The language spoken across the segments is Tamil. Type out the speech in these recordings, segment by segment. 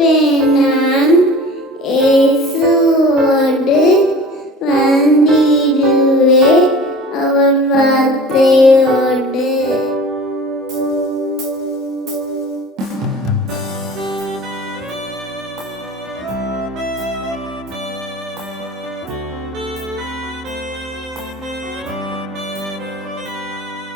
நான் இயேசுவோடு வந்திடுவேன் அவர் வார்த்தையோடு.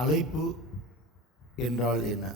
அழைப்பு என்றால் என்ன?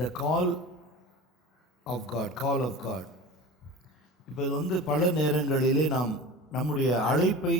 The call of God, call of God. இப்போ இது பல நேரங்களிலே நாம் நம்முடைய அழைப்பை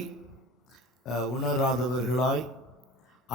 உணராதவர்களாய்,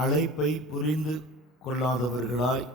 அழைப்பை புரிந்து கொள்ளாதவர்களாய்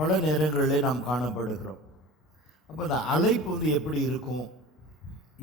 பல நேரங்களிலே நாம் காணப்படுகிறோம். அப்போ அந்த அழைப்பு எப்படி இருக்கும்?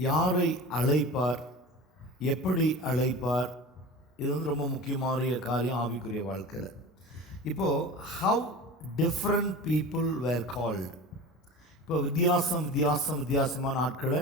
யாரை அழைப்பார்? எப்படி அழைப்பார்? இது ரொம்ப முக்கியமான காரியம் ஆவிக்குரிய வாழ்க்கையில். இப்போது how different people were called. இப்போ வித்தியாசமான ஆட்களை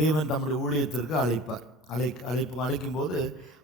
தேவன் தம்முடைய ஊழியத்திற்கு அழைப்பார். அழைக்கும்போது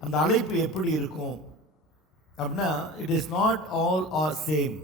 அந்த அழைப்பு எப்படி இருக்கும் அப்படின்னா, it is not all R same.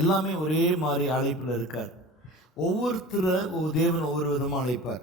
எல்லாமே ஒரே மாதிரி அழைப்பில் இருக்கார். ஒவ்வொருத்தரை தேவன் ஒவ்வொரு விதமாக அழைப்பார்.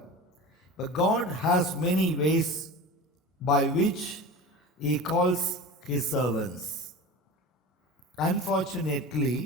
But God has many ways by which He calls His servants. Unfortunately,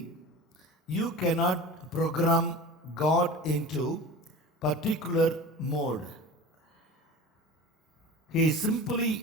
you cannot program God into particular mode. He simply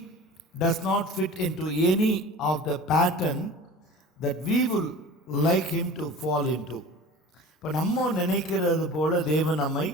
does not fit into any of the pattern that we will like Him to fall into. இப்போ நம்ம நினைக்கிறது போல தேவன் நம்மை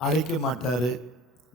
அழைக்க மாட்டார்.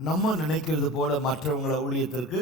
நம்ம நினைக்கிறது போல மற்றவங்களை ஊழியத்திற்கு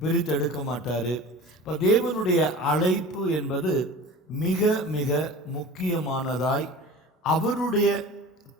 பிரித்து எடுக்க மாட்டார். இப்போ தேவனுடைய அழைப்பு என்பது மிக மிக முக்கியமானதாய் அவருடைய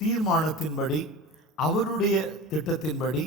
தீர்மானத்தின்படி, அவருடைய திட்டத்தின்படி,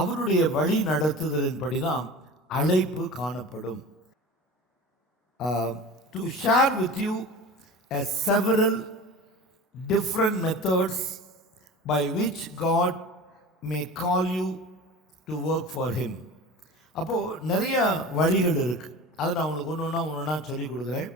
அவருடைய வழி நடத்துதலின்படி தான் அழைப்பு காணப்படும். To share with you several different methods by which God may call you to work for Him. அப்போது நிறைய வழிகள் இருக்குது. அதை நான் உங்களுக்கு ஒன்று சொல்லிக் கொடுக்குறேன்,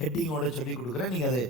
ஹெட்டிங்கோட சொல்லிக் கொடுக்குறேன். நீங்கள் அதை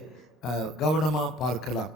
கவனமாக பார்க்கலாம்.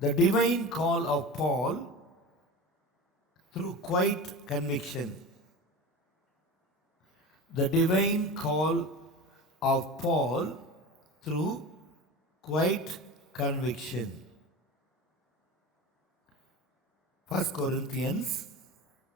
The divine call of Paul through quiet conviction. The divine call of Paul through quiet conviction. 1 Corinthians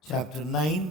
chapter 9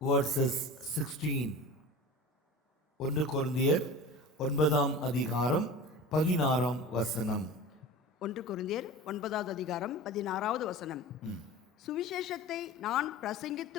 verses 16. 1 கொரிந்தியர் 9ஆம் அதிகாரம் 16ஆம் வசனம். 1 கொரிந்தியர் 9வது அதிகாரம் 16வது வசனம். சுவிசேஷத்தை நான் பிரசங்கித்து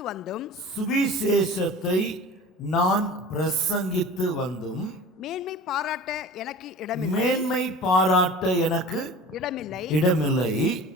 வந்தும் மேன்மை பாராட்ட எனக்கு இடமில்லை.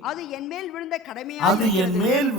அது என்மேல்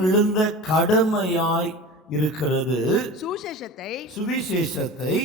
விழுந்த கடமையாய் இருக்கிறது. சுவிசேஷத்தை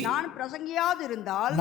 நான் பிரசங்கியாதிருந்தால்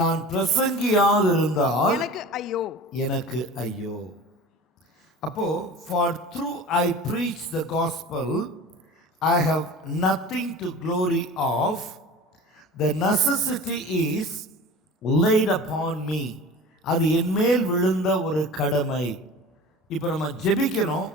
எனக்கு ஐயோ. அப்போ for through I preach the gospel, I have nothing to glory of. The necessity is laid upon me. அது என்மேல் விழுந்த ஒரு கடமை. இப்போ நம்ம ஜெபிக்கிறோம்,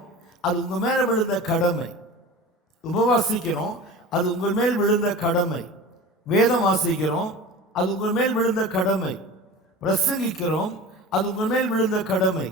அது உங்கள் மேலே விழுந்த கடமை. உபவாசிக்கிறோம், அது உங்கள் மேல் விழுந்த கடமை. வேதம் வாசிக்கிறோம், அது உங்கள் மேல் விழுந்த கடமை. பிரசங்கிக்கிறோம், அது உங்கள் மேல் விழுந்த கடமை.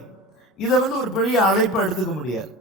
இதை ஒரு பெரிய அழைப்பை எடுத்துக்க முடியாது.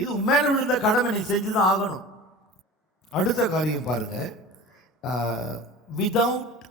இது உண்மையில விழுந்த கடமை, நீ செஞ்சு தான் ஆகணும். அடுத்த காரியம் பாருங்க. விதவுட்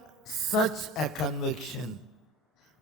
சச் அ கன்விக்ஷன்,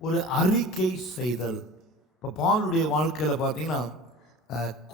ஒரு அறிக்கை செய்தல். இப்போ பாலுடைய வாழ்க்கையில் பார்த்தீங்கன்னா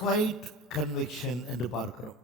குவைட் கன்விக்ஷன் என்று பார்க்கிறோம்.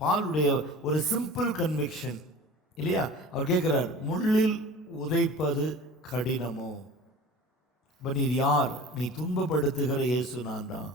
பாலுடைய ஒரு சிம்பிள் கன்விக்ஷன் இல்லையா? அவர் கேட்குறார், முள்ளில் உதைப்பது கடினமோ? இப்போ நீ யார்? நீ துன்பப்படுத்துகிற இயேசு நான் தான்.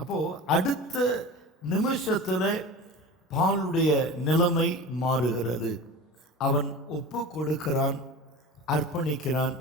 அப்போது அடுத்த நிமிஷத்தில் பாலுடைய நிலைமை மாறுகிறது. அவன் ஒப்பு கொடுக்கிறான், அர்ப்பணிக்கிறான்,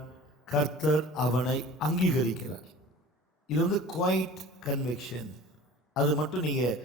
கர்த்தர் அவனை அங்கீகரிக்கிறார். இது குவைட் கன்விக்ஷன். அது மட்டும் நீங்கள்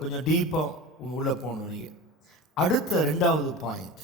கொஞ்சம் டீப்பாக உள்ளே போகணும். நீங்கள் அடுத்த இரண்டாவது point,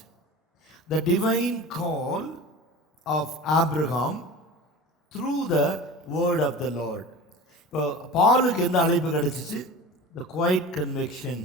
the divine call of Abraham through the word of the Lord. இப்போ பாலுக்கு எந்த அழைப்பு கிடைச்சிச்சு? the quiet conviction,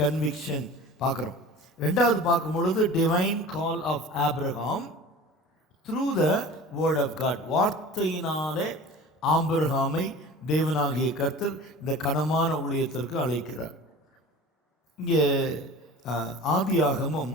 கன்விக்ஷன் பார்க்குறோம். ரெண்டாவது பார்க்கும் பொழுது divine call of Abraham through the word of God. வார்த்தையினாலே ஆபிரகாமை தேவனாகிய கர்த்தர் இந்த கனமான ஊழியத்திற்கு அழைக்கிறார். இங்கே ஆதியாகமும்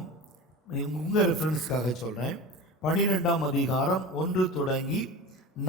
உங்கள் ரெஃபரன்ஸ்க்காக சொல்கிறேன், 12ஆம் அதிகாரம் 1 தொடங்கி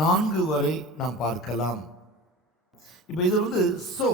4 வரை நாம் பார்க்கலாம். இப்போ இது வந்து so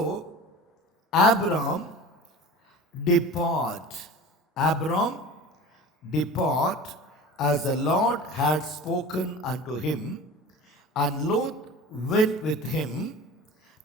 Abram depart as the Lord had spoken unto him, and Lot went with him,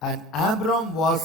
and Abram was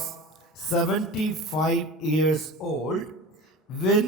75 years old when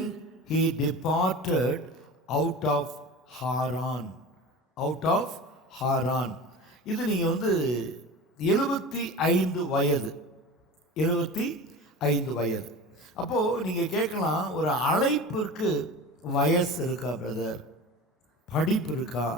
he departed out of Haran. இது நீங்க வந்து 75 வயது. அப்போ நீங்க கேட்கலாம், ஒரு அழைப்பிற்கு வயசு இருக்கா பிரதர், படிப்பு இருக்கா,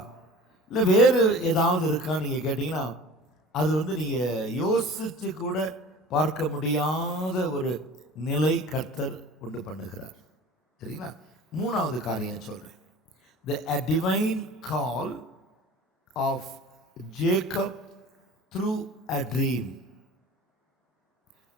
இல்லை வேறு ஏதாவது இருக்கா நீங்க கேட்டீங்கன்னா, அது வந்து நீங்க யோசிச்சு கூட பார்க்க முடியாத ஒரு நிலை கர்த்தர் உண்டு பண்ணுகிறார். சரிங்களா? மூணாவது காரியம் சொல்றேன், a divine call of Jacob through a dream.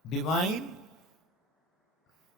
Divine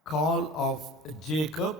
call of Jacob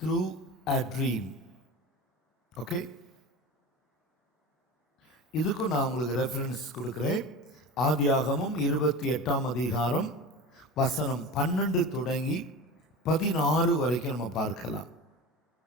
through a dream. Okay? இதுக்கும் நான் உங்களுக்கு ரெஃபரன்ஸ் கொடுக்கிறேன். ஆதியாகமம் 28ஆம் அதிகாரம் வசனம் 12 தொடங்கி 16 வரைக்கும் நம்ம பார்க்கலாம்.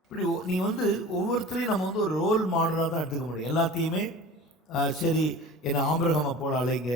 இப்படி நீ வந்து ஒவ்வொருத்தரையும் நம்ம வந்து ஒரு ரோல் மாடலாக தான் எடுத்துக்க முடியும். எல்லாத்தையுமே சரி என்னை ஆபிரகாமை போல அழைங்க,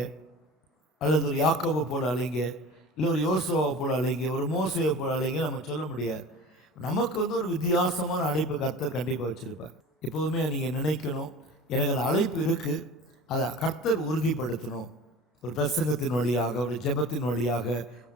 அல்லது ஒரு யாக்கோபை போல அழைங்க, இல்லை ஒரு யோசுவாவை போல அழைங்க, ஒரு மோசேவை போல அழைங்க நம்ம சொல்ல முடியாது. நமக்கு வந்து ஒரு வித்தியாசமான அழைப்பு கர்த்தர் கண்டிப்பாக வச்சுருப்பார். எப்போதுமே நீங்கள் நினைக்கணும், எனக்கு அந்த அழைப்பு இருக்குது, அதை கர்த்தர் உறுதிப்படுத்தணும். ஒரு பிரசங்கத்தின் வழியாக, ஒரு ஜெபத்தின் வழியாக,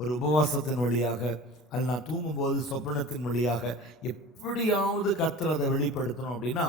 ஒரு உபவாசத்தின் வழியாக, அது நான் தூங்கும்போது சொப்பனத்தின் வழியாக எப்படியாவது கர்த்தர் அதை வெளிப்படுத்தணும். அப்படின்னா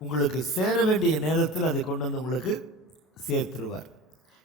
உங்களுக்கு சேர வேண்டிய நேரத்தில் அதை கொண்டு வந்து உங்களுக்கு சேர்த்துருவார்.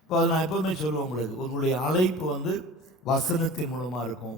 இப்போ அதை நான் எப்போவுமே சொல்லுவேன், உங்களுடைய அழைப்பு வந்து வசனத்தின் மூலமாக இருக்கும்.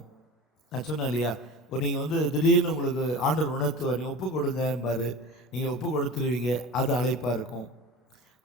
நான் சொன்னேன் இல்லையா, இப்போ நீங்கள் வந்து திடீர்னு உங்களுக்கு ஆண்டவர் உணர்த்துவார், நீங்கள் ஒப்பு கொடுங்கம்பாரு, நீங்கள் ஒப்பு கொடுத்துருவீங்க, அது அழைப்பாக இருக்கும்.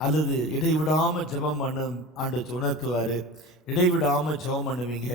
அல்லது இடைவிடாமல் ஜெபம் பண்ண ஆண்டவர் உணர்த்துவார், இடைவிடாமல் ஜெபம் பண்ணுவீங்க,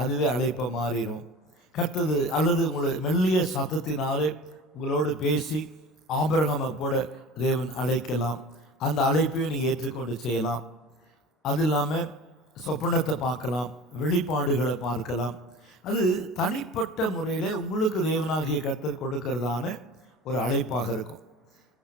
அதுவே அழைப்பாக மாறிடும். கர்த்தது அல்லது உங்களை மெல்லிய சத்தத்தினாலே உங்களோடு பேசி ஆபிரகாமை போல தேவன் அழைக்கலாம். அந்த அழைப்பையும் நீங்கள் ஏற்றுக்கொண்டு செய்யலாம். அது இல்லாமல் சொப்பனத்தை பார்க்கலாம், வெளிப்பாடுகளை பார்க்கலாம். அது தனிப்பட்ட முறையில் உங்களுக்கு தேவனாகிய கர்த்தர் கொடுக்கறதான ஒரு அழைப்பாக இருக்கும்.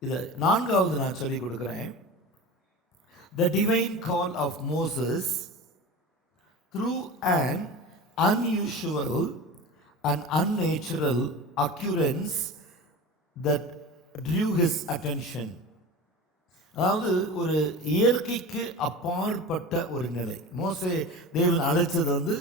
இதை 4வது நான் சொல்லி கொடுக்குறேன், the divine call of Moses through an unusual and unnatural occurrence that drew his attention. அதாவது ஒரு இயற்கைக்கு அப்பாற்பட்ட ஒரு நிலை. மோசே தேவன் அழைச்சது வந்து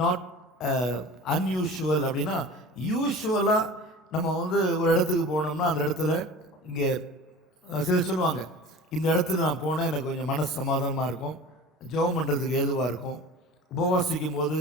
நாட் அன்யூஷுவல். அப்படின்னா யூஷுவலாக நம்ம வந்து ஒரு இடத்துக்கு போனோம்னா அந்த இடத்துல இங்கே சிலர் சொல்லுவாங்க, இந்த இடத்துல நான் போனேன் எனக்கு கொஞ்சம் மன சமாதானமாக இருக்கும், ஜெபம் பண்ணுறதுக்கு ஏதுவாக இருக்கும், உபவாசிக்கும் போது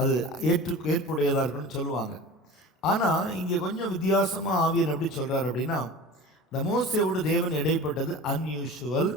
அது ஏற்புடையதாக இருக்கும்னு சொல்லுவாங்க. ஆனால் இங்கே கொஞ்சம் வித்தியாசமாக ஆவியன் எப்படி சொல்கிறார் அப்படின்னா, இந்த மோசேவோடு தேவன் இடைப்பட்டது அன்யூஷுவல்,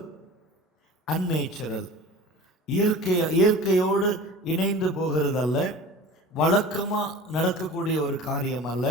அன்நேச்சுரல். இயற்கையோடு இணைந்து போகிறது அல்ல, வழக்கமாக நடக்கக்கூடிய ஒரு காரியம் அல்ல.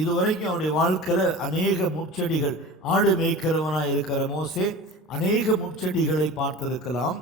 இதுவரைக்கும் அவருடைய வாழ்க்கையில் அநேக முட்செடிகள், ஆடு மேய்க்கிறவனாக இருக்கிற மோசே அநேக முட்செடிகளை பார்த்திருக்கலாம்.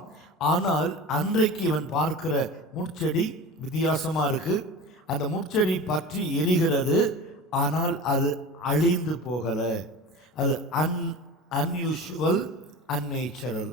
ஆனால் அன்றைக்கு இவன் பார்க்கிற முட்செடி வித்தியாசமாக இருக்கு. அந்த முட்செடி பற்றி எரிகிறது, ஆனால் அது அழிந்து போகலை. அது அன்யூஷுவல், அன்நேச்சுரல்.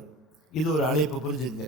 இது ஒரு அழைப்பு, புரிஞ்சுங்க.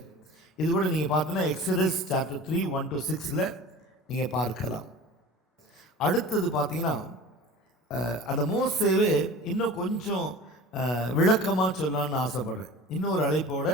இது கூட நீங்கள் பார்த்தீங்கன்னா எக்ஸடஸ் சாப்டர் 3 1-6 நீங்கள் பார்க்கலாம். அடுத்தது பார்த்தீங்கன்னா அந்த மோசேவே இன்னும் கொஞ்சம் விளக்கமாக சொல்லலான்னு ஆசைப்படுறேன். இன்னொரு அழைப்போட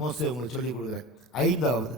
மோசே உங்களுக்கு சொல்லிக் கொடுக்குறேன். 5வது,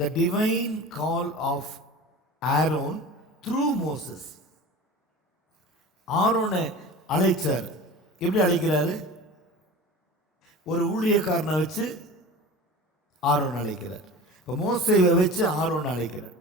the divine call of Aaron through Moses. ஆரோனை அழைச்சார். எப்படி அழைக்கிறாரு? ஒரு ஊழியக்காரனை வச்சு ஆரோன் அழைக்கிறார். இப்போ மோசேவை வச்சு ஆரோன் அழைக்கிறார்.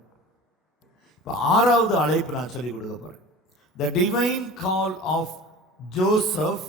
இப்போ ஆறாவது அழைப்பு நான் சொல்லிக் கொடுக்க போறேன். The divine call of Joseph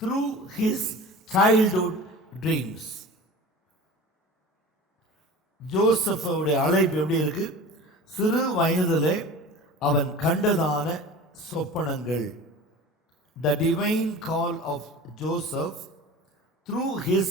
through his childhood dreams. ஜோசஃபுடைய அழைப்பு எப்படி இருக்கு? சிறு வயதிலே அவன் கண்டதான சொப்பனங்கள். The divine call of Joseph through his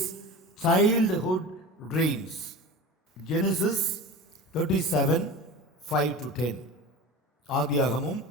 childhood dreams. Genesis 37:5-10. ஆதியாகமம்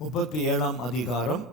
37ஆம் அதிகாரம்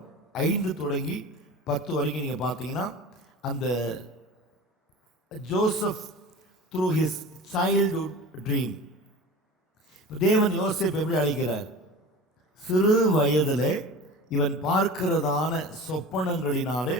5 தொடங்கி 10 வரைக்கும் நீங்க பார்த்தீங்கன்னா அந்த Joseph through his childhood dream. தேவன் யோசேப்பு எப்படி அழைக்கிறார்? சிறு வயதிலே இவன் பார்க்கிறதான சொப்பனங்களினாலே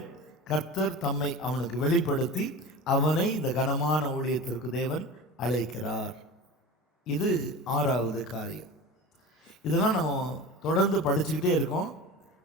கர்த்தர் தம்மை அவனுக்கு வெளிப்படுத்தி அவனை இந்த கனமான ஊழியத்திற்கு தேவன் அழைக்கிறார். இது ஆறாவது காரியம். இதெல்லாம் நம்ம தொடர்ந்து படிச்சுக்கிட்டே இருக்கோம்,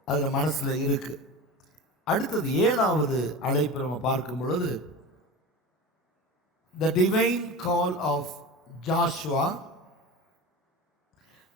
அதில் மனசில் இருக்கு. அடுத்தது ஏழாவது அழைப்பு நம்ம பார்க்கும் பொழுது the divine call of Joshua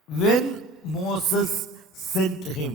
when Moses sent him.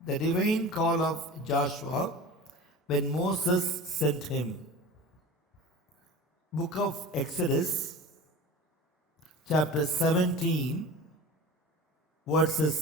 The divine call of Joshua when Moses sent him. Book of Exodus chapter 17 verses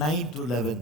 9-11.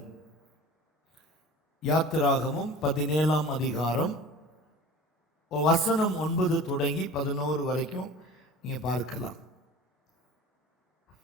யாத்திராகமம் 17ஆம் அதிகாரம் வசனம் 9 தொடங்கி 11 வரைக்கும் நீங்க பார்க்கலாம்.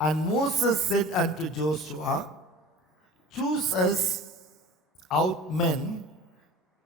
And Moses said unto Joshua, choose us out men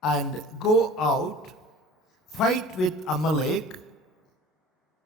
and go out, fight with Amalek.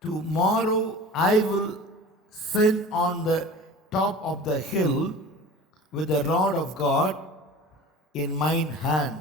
Tomorrow I will send on the top of the hill with the rod of God in mine hand.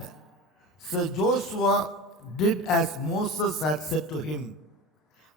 So Joshua did as Moses had said to him,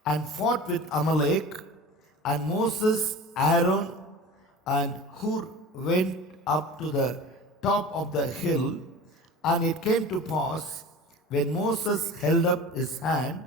and fought with Amalek. And Moses, Aaron, and Hur went up to the top of the hill. And it came to pass, when Moses held up his hand,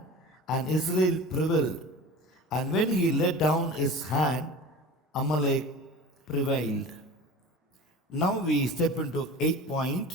and Israel prevailed. And when he let down his hand, Amalek prevailed. Now we step into 8th point,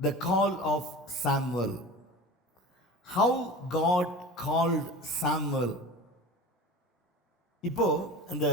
the call of Samuel. How God called Samuel. இப்போ இந்த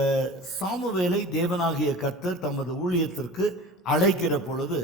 சாமுவேலை தேவனாகிய கர்த்தர் தமது ஊழியத்திற்கு அழைக்கிற பொழுது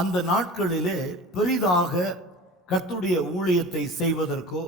அந்த நாட்களிலே பெரிதாக கர்த்தருடைய ஊழியத்தை செய்வதற்கோ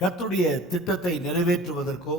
கர்த்தருடைய திட்டத்தை நிறைவேற்றுவதற்கோ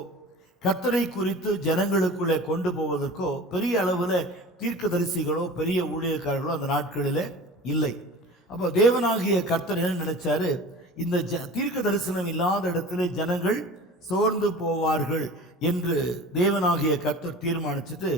கர்த்தரை குறித்து ஜனங்களுக்குள்ளே கொண்டு போவதற்கோ பெரிய அளவில் தீர்க்கதரிசிகளோ பெரிய ஊழியக்காரர்களோ அந்த நாட்களிலே இல்லை. அப்போ தேவனாகிய கர்த்தர் என்ன நினைச்சாரு? இந்த தீர்க்க தரிசனம் இல்லாத இடத்திலே ஜனங்கள் சோர்ந்து போவார்கள் என்று தேவனாகிய கர்த்தர் தீர்மானிச்சுட்டு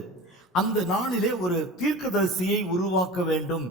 அந்த நாளிலே ஒரு தீர்க்கதரிசியை உருவாக்க வேண்டும்,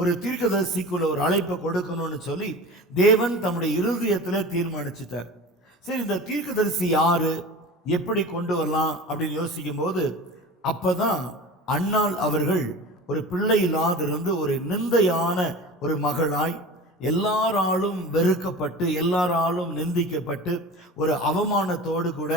ஒரு தீர்க்கதரிசிக்குள்ள ஒரு அழைப்பை கொடுக்கணும்னு சொல்லி தேவன் தம்முடைய இருதயத்தில் தீர்மானிச்சுட்டார். சரி, இந்த தீர்க்கதரிசி யாரு, எப்படி கொண்டு வரலாம் அப்படின்னு யோசிக்கும் போது அப்பதான் அன்னாள் அவர்கள் ஒரு பிள்ளை இல்லாதிருந்து ஒரு நிந்தையான ஒரு மகளாய் எல்லாராலும் வெறுக்கப்பட்டு எல்லாராலும் நிந்திக்கப்பட்டு ஒரு அவமானத்தோடு கூட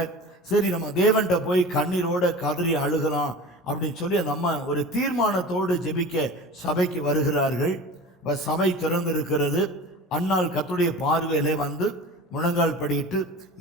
சரி நம்ம தேவன்கிட்ட போய் கண்ணீரோட கதறி அழுகலாம் அப்படின்னு சொல்லி அந்த அம்மா ஒரு தீர்மானத்தோடு ஜெபிக்க சபைக்கு வருகிறார்கள். சபை திறந்திருக்கிறது. அன்னாள் கர்த்தருடைய பார்வையிலே வந்து முழங்கால் படியிட்டு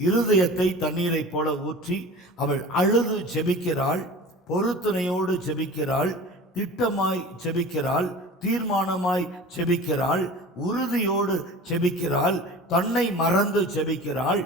இருதயத்தை தண்ணீரை போல ஊற்றி அவள் அழுது ஜெபிக்கிறாள், பொருத்தனையோடு ஜெபிக்கிறாள், திட்டமாய் ஜெபிக்கிறாள், தீர்மானமாய் ஜெபிக்கிறாள், உறுதியோடு ஜெபிக்கிறாள், தன்னை மறந்து ஜெபிக்கிறாள்.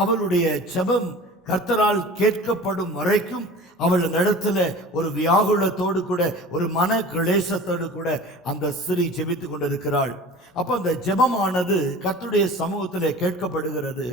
அவளுடைய ஜெபம் கர்த்தரால் கேட்கப்படும் வரைக்கும் அவள் இடத்துல ஒரு வியாகுலத்தோடு கூட ஒரு மன கிளேசத்தோடு கூட அந்த ஸ்திரீ ஜெபித்து கொண்டிருக்கிறாள். அப்போ அந்த ஜெபமானது கர்த்தருடைய சமூகத்தில் கேட்கப்படுகிறது.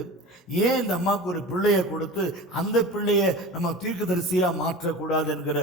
ஏன் இந்த அம்மாவுக்கு ஒரு பிள்ளைய கொடுத்து அந்த பிள்ளைய நம்ம தீர்க்கதரிசியா மாற்றக்கூடாது என்கிற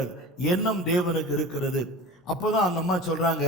எண்ணம் தேவனுக்கு இருக்கிறது. அப்போதான் அந்த அம்மா சொல்றாங்க,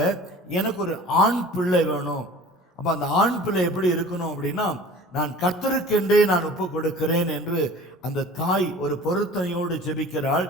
எனக்கு ஒரு ஆண் பிள்ளை வேணும். அப்போ அந்த ஆண் பிள்ளை எப்படி இருக்கணும் அப்படின்னா நான் கர்த்தருக்கென்றே நான் ஒப்பு கொடுக்கிறேன் என்று அந்த தாய் ஒரு பொருத்தனையோடு ஜெபிக்கிறாள்.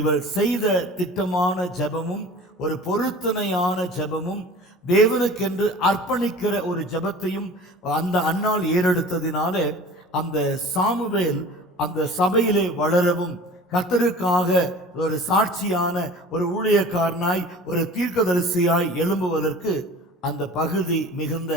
இவள் செய்த திட்டமான ஜெபமும் ஒரு பொருத்தனையான ஜெபமும் தேவனுக்கென்று அர்ப்பணிக்கிற ஒரு ஜெபத்தையும் அந்த அன்னாள் ஏறெடுத்ததினாலே அந்த சாமுவேல் அந்த சபையிலே வளரவும் கர்த்தருக்காக ஒரு சாட்சியான ஒரு ஊழியக்காரனாய் ஒரு தீர்க்கதரிசியாய் எழும்புவதற்கு அந்த பகுதி மிகுந்த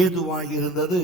ஏதுவாய் இருந்தது.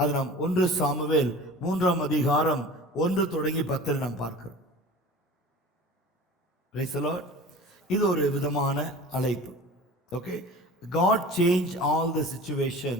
அது நாம் 1 சாமுவேல் 3ஆம் அதிகாரம் 1 தொடங்கி 10 நாம் பார்க்கிறோம். Praise the Lord. இது ஒரு விதமான அழைப்பு. Okay, God changed all the situation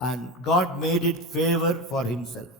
and God made it favor for himself.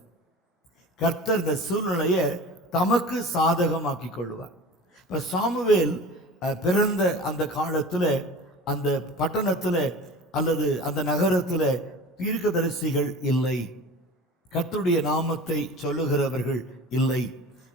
கர்த்தர் இந்த சூழ்நிலையை தமக்கு சாதகமாக்கி கொள்வார். இப்போ சாமுவேல் பிறந்த அந்த காலத்தில் அந்த பட்டணத்தில் அல்லது அந்த நகரத்தில் தீர்க்கதரிசிகள் இல்லை, கர்த்தருடைய நாமத்தை சொல்லுகிறவர்கள் இல்லை.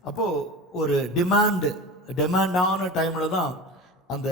அப்போ ஒரு டிமாண்டான டைம்ல தான் அந்த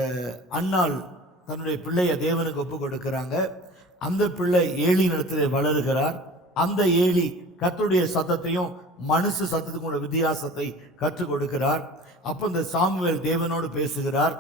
அன்னாள் தன்னுடைய பிள்ளையை தேவனுக்கு ஒப்பு கொடுக்கிறாங்க. அந்த பிள்ளை ஏலி நிலத்தில் வளருகிறார். அந்த ஏலி கர்த்தருடைய சத்தத்தையும் மனுஷ சத்தத்துக்கும் உள்ள வித்தியாசத்தை கற்றுக் கொடுக்கிறார். அப்போ இந்த சாமுவேல் தேவனோடு பேசுகிறார்.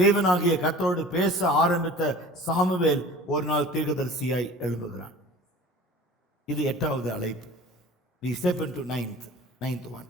தேவனாகிய கர்த்தரோடு பேச ஆரம்பித்த சாமுவேல் ஒரு நாள் தீர்க்கதரிசியாய் எழும்புகிறான். இது 8வது அழைப்பு. We step into ninth one.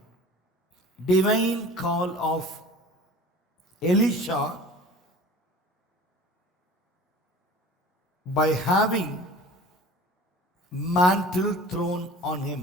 Divine call of Elisha by having mantle thrown on him.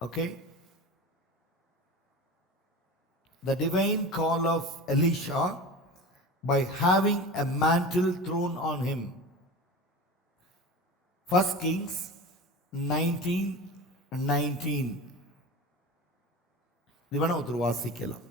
Okay, the divine call of Elisha by having a mantle thrown on him. 1 Kings 19:19. இதுவன ஒரு வாசிக்கலாம்.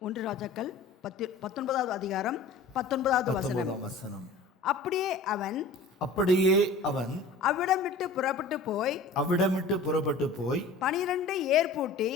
ஒன்று ராஜாக்கள் 19வது அதிகாரம் 19வது வசனம். அப்படியே அவன் அவ்விடம் விட்டு புறப்பட்டு போய் 12 ஏர் பூட்டி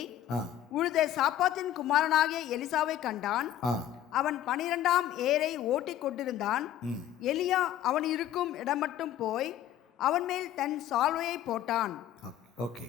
உழுத சாப்பாத்தின் குமாரனாகிய எலிசாவை கண்டான். அவன் 12ஆம் ஏரை ஓட்டி கொண்டிருந்தான். எலியா அவன் இருக்கும் இடம் மட்டும் போய் அவன் மேல் தன் சால்வையை போட்டான். ஓகே,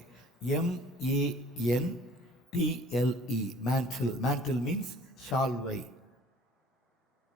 MANTLE, mantle means சால்வை.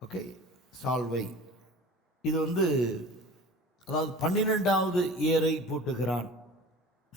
ஓகே, சால்வை. இது அதாவது 12வது ஏரை பூட்டுகிறான்.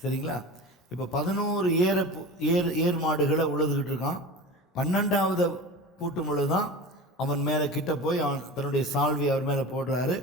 சரிங்களா? இப்போ 11 ஏர் மாடுகளை உழுதுகிட்டு இருக்கான். 12வது பூட்டும் பொழுதுதான் அவன் மேலே கிட்ட போய் அவன் தன்னுடைய சால்வை அவர் மேலே போடுறாரு.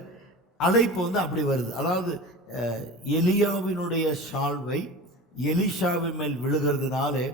அழைப்பு அப்படி வருது. அதாவது எலியாவினுடைய சால்வை எலிஷாவின் மேல் விழுகிறதுனாலே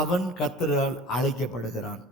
அவன் கர்த்தரால் அழைக்கப்படுகிறான்.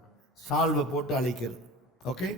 சால்வை போட்டு அழைக்கிறது. ஓகே,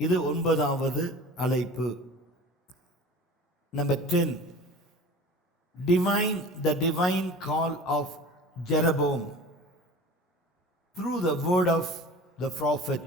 இது 9வது அழைப்பு. Number 10, the divine call of Jeroboam through the word of the prophet.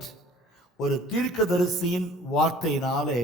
ஒரு தீர்க்கதரிசியின் வார்த்தையினாலே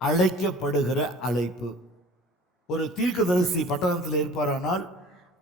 அழைக்கப்படுகிற அழைப்பு. ஒரு தீர்க்கதரிசி பட்டணத்தில் இருப்பாரானால்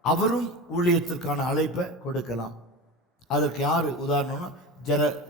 அவரும் ஊழியத்திற்கான அழைப்பை கொடுக்கலாம். அதற்கு யாரு உதாரணம்னா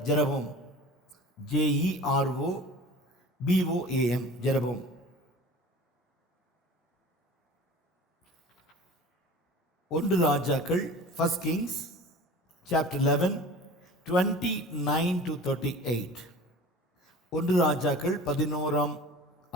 ஜெரபோம், JEROBOAM, ஜெரபோம். ஒன்று ராஜாக்கள் 1 Kings chapter 11 29 to 38. ஒன்று ராஜாக்கள் 11ஆம்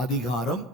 அதிகாரம்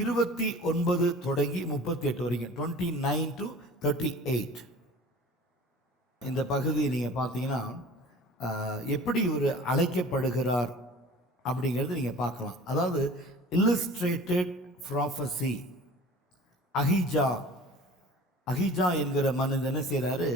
29 தொடங்கி 38 வரைக்கும், 29 to 38. இந்த பகுதியை நீங்கள் பார்த்தீங்கன்னா எப்படி ஒரு அழைக்கப்படுகிறார் அப்படிங்கிறது நீங்கள் பார்க்கலாம். அதாவது இல்லுஸ்ட்ரேட்டட் ப்ராஃபஸி. அஹிஜா என்கிற மனிதன் என்ன செய்கிறாரு,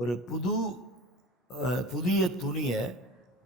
ஒரு புதிய துணியை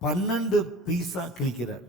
12 பீஸா கிழிக்கிறார்.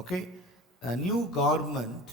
Okay, new garment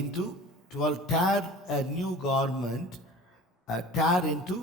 into 12, tear a new garment, tear into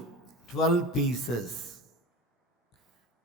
12 pieces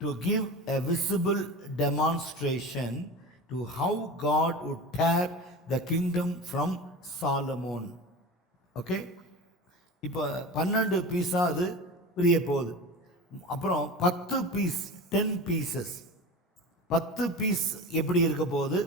to give a visible demonstration to how God would tear the kingdom from Solomon. Okay, இப்போ 12 பீஸா அது பிரிய போகுது. அப்புறம் 10 பீஸ் 10 பீசஸ் 10 பீஸ் எப்படி இருக்க போகுது,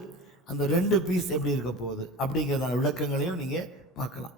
அந்த 2 பீஸ் எப்படி இருக்க போகுது அப்படிங்கிறதான விளக்கங்களையும் நீங்கள் பார்க்கலாம்.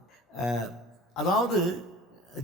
அதாவது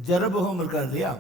ஜெரபகம் இருக்கார் இல்லையா,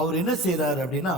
அவர் என்ன செய்கிறார் அப்படின்னா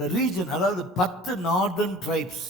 the region, அதாவது 10 நார்தர்ன் ட்ரைப்ஸ்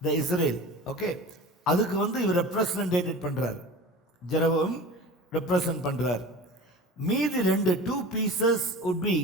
த இஸ்ரேல், ஓகே, அதுக்கு இவர் ரெப்ரசன்டேட் பண்ணுறார், ஜெரபகம் ரெப்ரசன்ட் பண்ணுறார். மீதி 2 pieces would be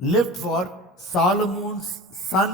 left for Solomon's son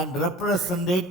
and represented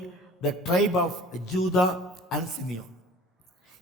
the tribe of Judah and Simeon.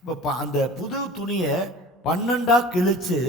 இப்போ அந்த புது துணியை 12 கிழிச்சு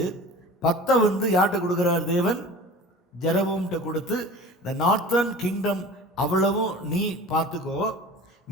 10 யார்கிட்ட கொடுக்குறார் தேவன், ஜெரபம்கிட்ட கொடுத்து the northern kingdom அவ்வளவும் நீ பார்த்துக்கோ,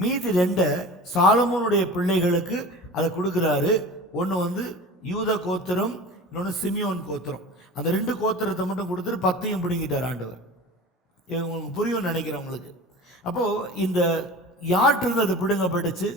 மீதி 2 சாலமோனுடைய பிள்ளைகளுக்கு அதை கொடுக்குறாரு. ஒன்று யூதா கோத்திரம், இன்னொன்று சிமியோன் கோத்திரம். அந்த 2 கோத்திரத்தை மட்டும் கொடுத்துட்டு 10 பிடுங்கிட்டார் ஆண்டவர். உங்களுக்கு புரியும் நினைக்கிறேன் உங்களுக்கு. அப்போது இந்த யார்கிட்ட அது பிடுங்கப்பட்டுச்சு,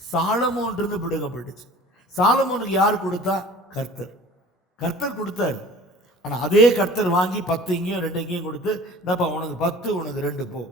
சாலமோன்றது பிடுங்கப்பட்டுச்சு. சாலமோனுக்கு யார் கொடுத்தா, கர்த்தர். கர்த்தர் கொடுத்தார். ஆனால் அதே கர்த்தர் வாங்கி 10 இங்கேயும் 2 இங்கேயும் கொடுத்து, இந்தாப்பா உனக்கு 10 உனக்கு 2 போ.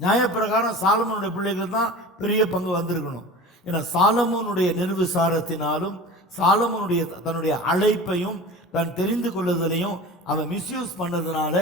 நியாயப்பிரகாரம் சாலமோனுடைய பிள்ளைகள் தான் பெரிய பங்கு வந்திருக்கணும். ஏன்னா சாலமோனுடைய நிர்விசாரத்தினாலும் சாலமோனுடைய தன்னுடைய அழைப்பையும் தான் தெரிந்து கொள்ளுதலையும் அவன் மிஸ்யூஸ் பண்ணதுனால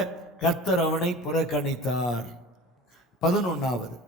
கர்த்தர் அவனை புறக்கணித்தார். 11வது,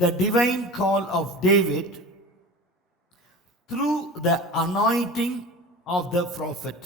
the divine call of David through the anointing of the prophet.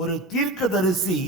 ஒரு தீர்க்கதரிசி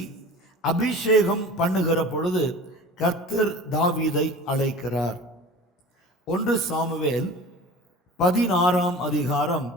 அபிஷேகம் பண்ணுகிற பொழுது கர்த்தர் தாவீதை அழைக்கிறார். 1 சாமுவேல் 16ஆம் அதிகாரம்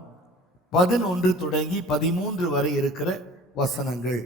11 தொடங்கி 13 வரை இருக்கிற வசனங்கள்.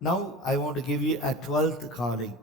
Now I want to give you a 12th calling.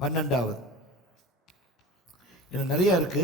12வது. இது நிறைய இருக்கு,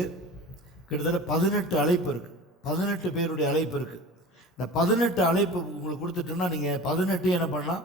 கிட்டத்தட்ட 18 அழைப்பு இருக்கு, 18 பேருடைய அழைப்பு இருக்கு. இந்த 18 அழைப்பு உங்களுக்கு கொடுத்துட்டோம்னா நீங்கள் 18 என்ன பண்ணலாம்,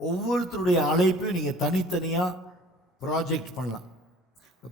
ஒவ்வொருத்தருடைய அழைப்பையும் நீங்கள் தனித்தனியாக ப்ராஜெக்ட் பண்ணலாம்.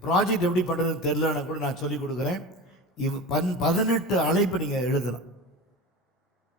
ப்ராஜெக்ட் எப்படி பண்ணுறதுன்னு தெரியலன்னா கூட நான் சொல்லிக் கொடுக்குறேன். 18 அழைப்பை நீங்கள் எழுதலாம்,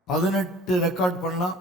18 ரெக்கார்ட் பண்ணலாம்,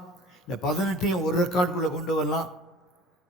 இல்லை 18ஐயும் ஒரு ரெக்கார்டுக்குள்ளே கொண்டு வரலாம்.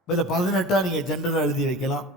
இல்லை 18ஆக நீங்கள் ஜென்ரலாக எழுதி வைக்கலாம்.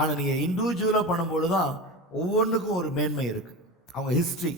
ஆனால் நீங்கள் இண்டிவிஜுவலாக பண்ணும்போது தான் ஒவ்வொன்றுக்கும் ஒரு மேன்மை இருக்குது. அவங்க ஹிஸ்ட்ரி,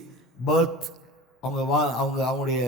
பர்த், அவங்களுடைய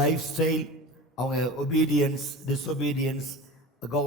லைஃப் ஸ்டைல், அவங்க obedience, disobedience,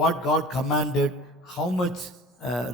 what God commanded, how much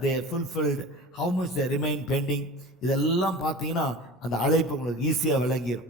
they fulfilled, how much they remain pending, இதெல்லாம் பார்த்தீங்கன்னா அந்த அழைப்பு உங்களுக்கு ஈஸியாக விளங்கிடும்.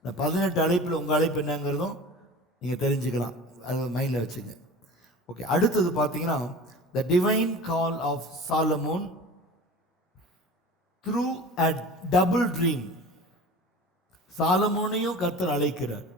இந்த 18 அழைப்பில் உங்கள் அழைப்பு என்னங்கிறதும் நீங்கள் தெரிஞ்சுக்கலாம், அது மைண்டில் வச்சுங்க. ஓகே, அடுத்தது பார்த்தீங்கன்னா the divine call of Solomon through a double dream. சாலமோனையும் கர்த்தர் அழைக்கிறார்,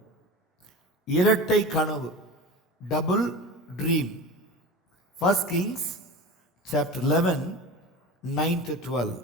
இரட்டை கனவு, double dream. 1 Kings chapter 11 9 to 12.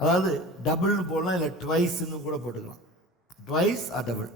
அதாவது டபுள்னு போடலாம், இல்லை ட்வைஸ்ன்னு கூட போட்டுக்கலாம். Twice or double.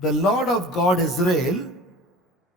The Lord of God Israel,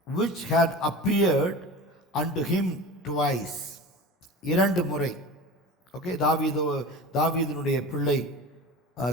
which had appeared unto him twice. 2 முறை. ஓகே, தாவீதுனுடைய பிள்ளை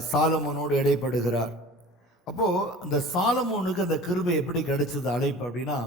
சாலமோனோடு இடைப்படுகிறார். அப்போது அந்த சாலமோனுக்கு அந்த கிருபை எப்படி கிடைச்சது அழைப்பு அப்படின்னா,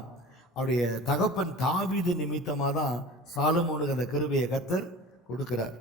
அவருடைய தகப்பன் தாவீது நிமித்தமாக தான் சாலமோனுக்கு அந்த கிருபையை கர்த்தர் கொடுக்கிறார்.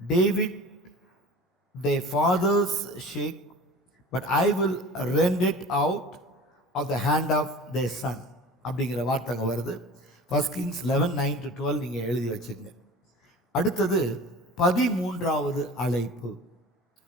David their fathers shake, but I will rend it out of the hand of their son அப்படிங்கிற வார்த்தைங்க வருது. 1 Kings 11 9 to 12 நீங்கள் எழுதி வச்சுங்க. அடுத்தது 13வது அழைப்பு,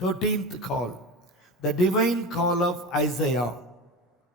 13th call, the divine call of Isaiah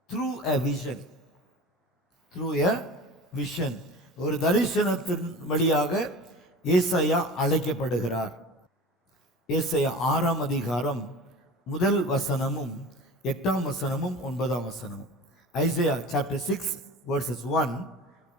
through a vision. through a vision, ஒரு தரிசனத்தின் வழியாக ஏசாயா அழைக்கப்படுகிறார். ஏசாயா 6ஆம் அதிகாரம் 1 வசனமும் 8ஆம் வசனமும் 9ஆம் வசனமும். Isaiah chapter 6 verses 1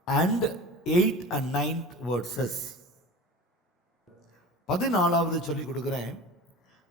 and 8 and 9 verses. 14வது சொல்லி கொடுக்கிறேன்.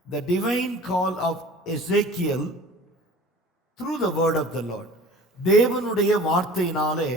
The divine call of Ezekiel through the word of the Lord. தேவனுடைய வார்த்தையினாலே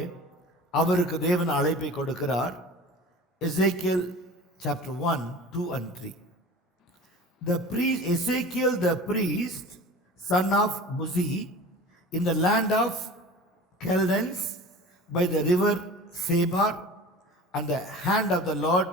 அவருக்கு தேவன் அழைப்பை கொடுக்கிறார். Ezekiel chapter 1 2 and 3. The priest Ezekiel the priest son of Buzi, in the land of Chaldeans, by the river Sebar, and the hand of the Lord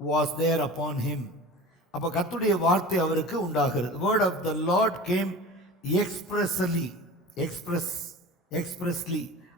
was there upon him. அப்ப கர்த்தருடைய வார்த்தை அவருக்கு உண்டாகிறது. Word of the Lord came expressly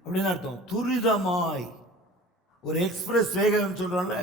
அப்படின்னு அர்த்தம், துரிதமாய். ஒரு எக்ஸ்பிரஸ் வேகம் சொல்றோம்ல,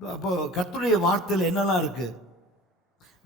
அப்போ கர்த்தருடைய வார்த்தையில் என்னெல்லாம் இருக்கு?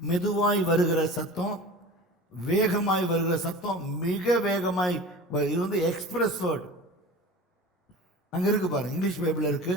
மெதுவாய் வருகிற சத்தம், வேகமாய் வருகிற சத்தம், மிக வேகமாய். இது வந்து எக்ஸ்பிரஸ் வேர்ட். அங்க இருக்கு பாருங்க, இங்கிலீஷ் பைபிள் இருக்கு.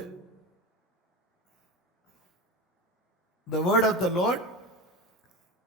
The word of the Lord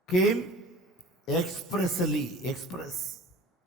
came expressly. Express,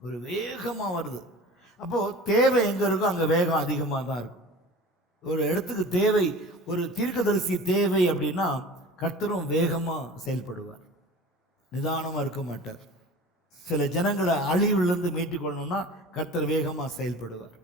ஒரு வேகமா வருது. அப்போ தேவை எங்க இருக்கோ அங்க வேகம் அதிகமாக தான் இருக்கும். ஒரு இடத்துக்கு தேவை, ஒரு தீர்க்கதரிசி தேவை அப்படின்னா கர்த்தரும் வேகமா செயல்படுவார், நிதானமா இருக்க மாட்டார். சில ஜனங்களை அழிவிலிருந்து மீட்டுக்கொள்ளணும்னா கர்த்தர் வேகமா செயல்படுவார்.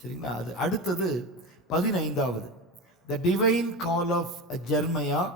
சரிங்களா? அது அடுத்தது 15வது, the divine call of Jeremiah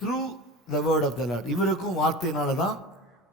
through the word of the Lord. இவருக்கும் வார்த்தையினால தான்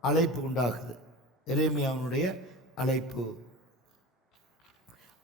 அழைப்பு உண்டாகுது, எரேமியாவுடைய அழைப்பு.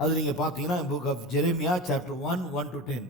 அது நீங்க பார்த்தீங்கன்னா புக் ஆஃப் ஜெரேமியா சாப்டர் 1:1-10,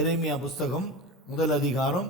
எரேமியா புஸ்தகம் முதல் அதிகாரம்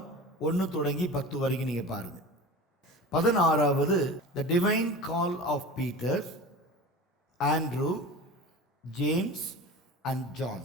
1 தொடங்கி 10 வரைக்கும் நீங்க பாருங்க. 16வது, the divine call of Peter, Andrew, James and John.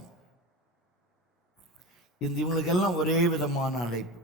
இவங்களுக்கெல்லாம் ஒரே விதமான அழைப்பு.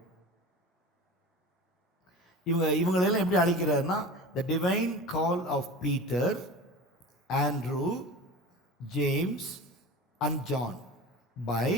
இவங்களெல்லாம் எப்படி அழைக்கிறாருன்னா, the divine call of Peter, Andrew, James and John by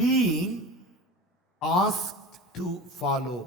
being asked to follow.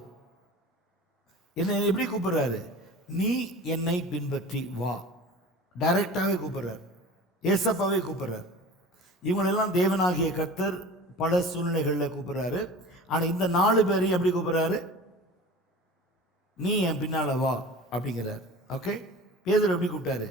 என்ன எப்படி கூப்பிடுறாரு? நீ என்னை பின்பற்றி வா. டைரக்டாவே கூப்பிடுறாரு, ஏசப்பாவே கூப்பிடுறாரு. இவங்களெல்லாம் தேவனாகிய கர்த்தர் பல சூழ்நிலைகளில் கூப்பிடுறாரு. ஆனா இந்த 4 பேரையும் எப்படி கூப்பிடுறாரு? நீ என் பின்னால வா அப்படிங்கிறார். ஓகே, பேதுரு எப்படி கூப்பிட்டாரு?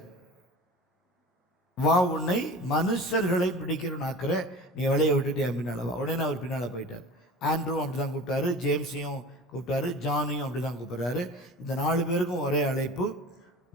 வா, உன்னை மனுஷர்களை பிடிக்கிறனாக்கிற, நீ வேலையை விட்டுட்டு என் பின்னால வா. உடனே அவர் பின்னால போயிட்டார். ஆண்ட்ரூ அப்படிதான் கூப்பிட்டாரு, ஜேம்ஸையும் கூப்பிட்டாரு, ஜானையும் அப்படிதான் கூப்பிடுறாரு. இந்த 4 பேருக்கும் ஒரே அழைப்பு,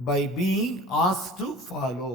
by being asked to follow.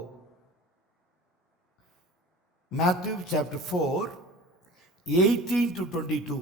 Matthew chapter 4:18-22.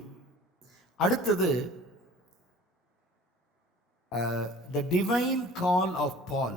அடுத்தது the divine call of Paul,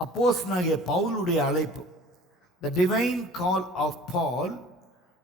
அப்போஸ்தலனாகிய பவுலுடைய அழைப்பு. the divine call of Paul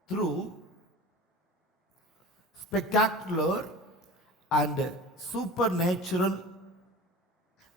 through spectacular and supernatural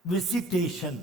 visitation.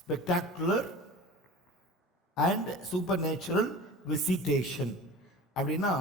Spectacular and supernatural visitation அப்படின்னா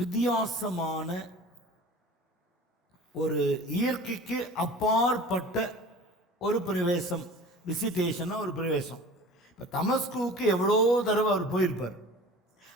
வித்தியாசமான ஒரு இயற்கைக்கு அப்பாற்பட்ட ஒரு பிரவேசம். விசிட்டேஷன் ஒரு பிரவேசம். இப்போ தமஸ்குவுக்கு எவ்வளோ தடவை அவர் போயிருப்பார்.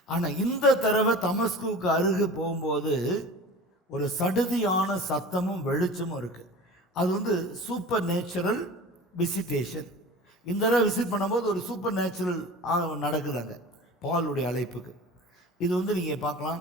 ஆனால் இந்த தடவை தமஸ்குவுக்கு அருகு போகும்போது ஒரு சடுதியான சத்தமும் வெளிச்சமும் இருக்கு. அது வந்து சூப்பர் நேச்சுரல் விசிட்டேஷன். இந்த தடவை விசிட் பண்ணும்போது ஒரு சூப்பர் நேச்சுரல் நடக்குதாங்க பாலுடைய அழைப்புக்கு. இது வந்து நீங்கள் பார்க்கலாம்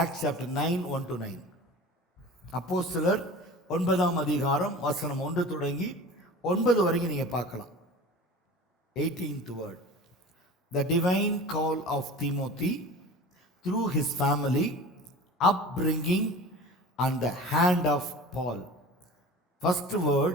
ஆக்ட்ஸ் சாப்டர் 9:1-9. அப்போஸ்தலர் 9ஆம் அதிகாரம் வசனம் 1 தொடங்கி 9 வரைக்கும் நீங்கள் பார்க்கலாம். 18th word, the divine call of Timothy through his family, upbringing and the hand of Paul. First word,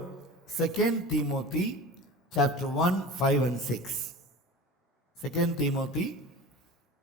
2 Timothy chapter 1:5-6. 2 Timothy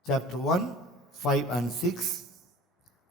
chapter 1:5-6.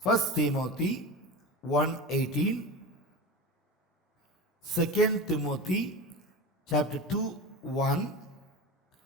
1 Timothy 1:18. 2 Timothy chapter 2:1.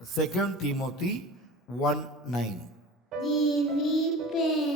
2 Timothy 1:9. The weeping